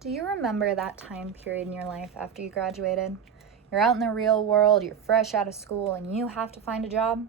Do you remember that time period in your life after you graduated? You're out in the real world, you're fresh out of school, and you have to find a job.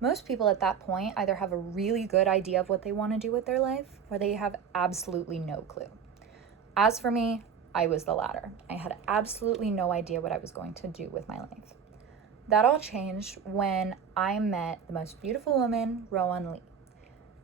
Most people at that point either have a really good idea of what they want to do with their life, or they have absolutely no clue. As for me, I was the latter. I had absolutely no idea what I was going to do with my life. That all changed when I met the most beautiful woman, Rowan Lee.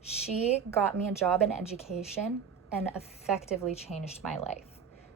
She got me a job in education and effectively changed my life.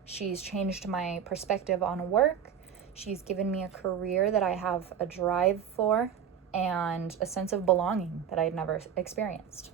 She's changed my perspective on work. She's given me a career that I have a drive for and a sense of belonging that I'd never experienced.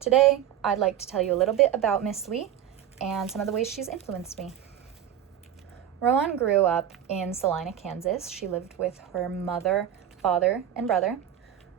Today, I'd like to tell you a little bit about Miss Lee and some of the ways she's influenced me. Rowan grew up in Salina, Kansas. She lived with her mother, father, and brother.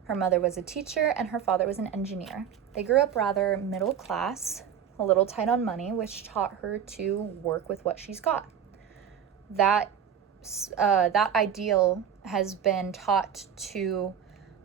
Her mother was a teacher and her father was an engineer. They grew up rather middle class, a little tight on money, which taught her to work with what she's got. That ideal has been taught to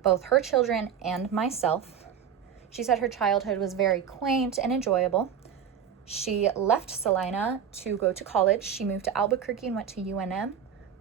both her children and myself. She said her childhood was very quaint and enjoyable. She left Salina to go to college. She moved to Albuquerque and went to UNM,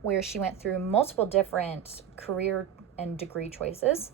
where she went through multiple different career and degree choices.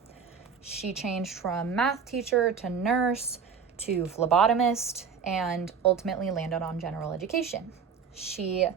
She changed from math teacher to nurse to phlebotomist and ultimately landed on general education. She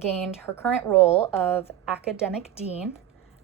gained her current role of academic dean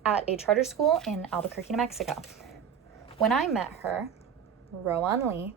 at a charter school in Albuquerque, New Mexico. When I met her, Rowan Lee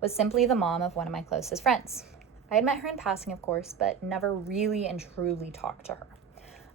was simply the mom of one of my closest friends. I had met her in passing, of course, but never really and truly talked to her.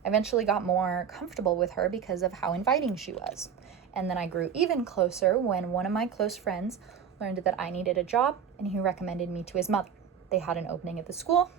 I eventually got more comfortable with her because of how inviting she was. And then I grew even closer when one of my close friends learned that I needed a job and he recommended me to his mother. They had an opening at the school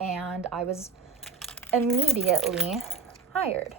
and I was immediately hired.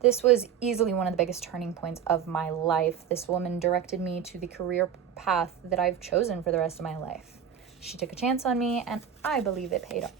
This was easily one of the biggest turning points of my life. This woman directed me to the career path that I've chosen for the rest of my life. She took a chance on me and I believe it paid off.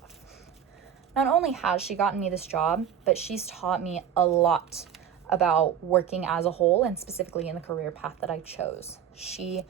Not only has she gotten me this job, but she's taught me a lot about working as a whole and specifically in the career path that I chose. She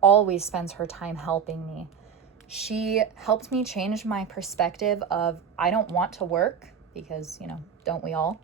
always spends her time helping me. She helped me change my perspective of I don't want to work because, don't we all?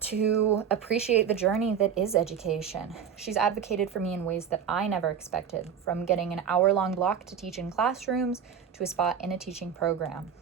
To appreciate the journey that is education. She's advocated for me in ways that I never expected, from getting an hour-long block to teach in classrooms to a spot in a teaching program.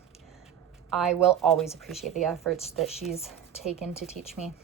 I will always appreciate the efforts that she's taken to teach me.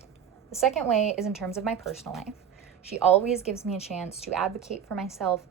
The second way is in terms of my personal life. She always gives me a chance to advocate for myself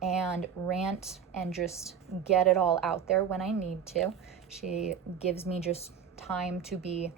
and rant and just get it all out there when I need to. She gives me just time to be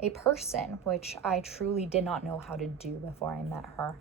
a person, which I truly did not know how to do before I met her.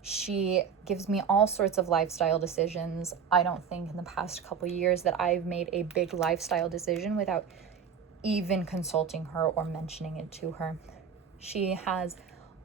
She gives me all sorts of lifestyle decisions. I don't think in the past couple years that I've made a big lifestyle decision without even consulting her or mentioning it to her. She has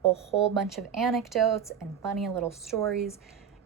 a whole bunch of anecdotes and funny little stories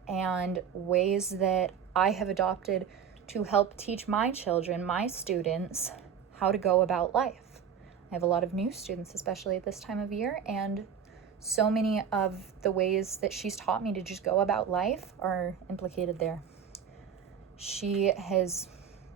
and ways that I have adopted to help teach my children, my students, how to go about life. I have a lot of new students, especially at this time of year, and so many of the ways that she's taught me to just go about life are implicated there. She has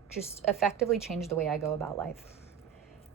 just effectively changed the way I go about life.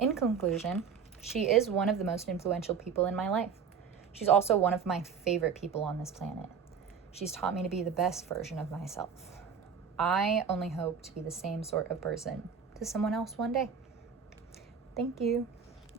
In conclusion, she is one of the most influential people in my life. She's also one of my favorite people on this planet. She's taught me to be the best version of myself. I only hope to be the same sort of person to someone else one day. Thank you.